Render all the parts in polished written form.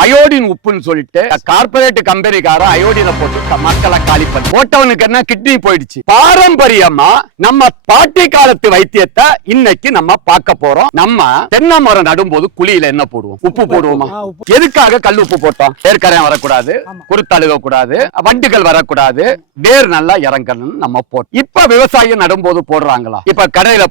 Iodine உப்புன்னு சொல்லிட்டு corporate கம்பெனிக்கார அயோடினை போட்டு மக்களை காலி பண்ணி போட்டவனுக்கு என்ன கிட்னி போயிடுச்சு. பாரம்பரியமா நம்ம பாட்டி காலத்து வைத்தியத்தை இன்னைக்கு நம்ம பார்க்க போறோம். நம்ம தென்னை மரம் நடும்போது குழியில என்ன போடுவோம்? உப்பு போடுவோமா? எதுக்காக கல் உப்பு போட்டோம்? வேர்க்கரையம் வரக்கூடாது, குருத்தழுக கூடாது, வண்டுகள் வரக்கூடாது, வேர் நல்லா இறங்கணும் நம்ம போட்டோம். இப்ப விவசாயம் நடும்போது போடுறாங்களா? இப்ப கடையில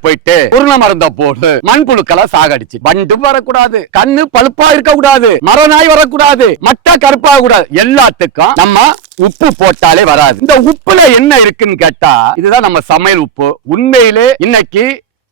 போயிட்டு உருண மருந்த போடு மண்புழுக்களை சாகடிச்சு, வண்டு வரக்கூடாது, கண்ணு பழுப்பா இருக்க கூடாது, மரநாய் வரக்கூடாது, மட்ட கருப்பா கூடாது, எல்லாத்துக்கும் நம்ம உப்பு போட்டாலே வராது. இந்த உப்புல என்ன இருக்குன்னு கேட்டா இதுதான் நம்ம சமையல் உப்பு. உண்மையிலே இன்னைக்கு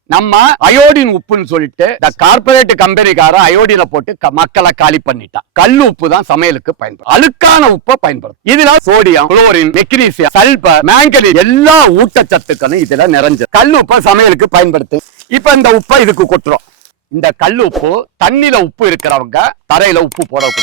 நம்ம அயோடின் உப்புன்னு சொல்லிட்டு இந்த கார்பரேட் கம்பெனிக்கார அயோடினை போட்டு மக்களை காலி பண்ணிட்டான். கல் உப்பு தான் சமையலுக்கு பயன்படும். அழுக்கான உப்பை பயன்படும். இதுல sodium, chlorine, magnesium, sulphur, manganese எல்லா ஊட்டச்சத்துக்களும் இதுல நிறைஞ்சது. கல் உப்பை சமையலுக்கு பயன்படுத்து. இப்ப இந்த உப்பை இதுக்கு கொட்டுறோம். இந்த கல் உப்பு, தண்ணியில உப்பு இருக்கிறவங்க தரையில உப்பு போடக்கூடாது.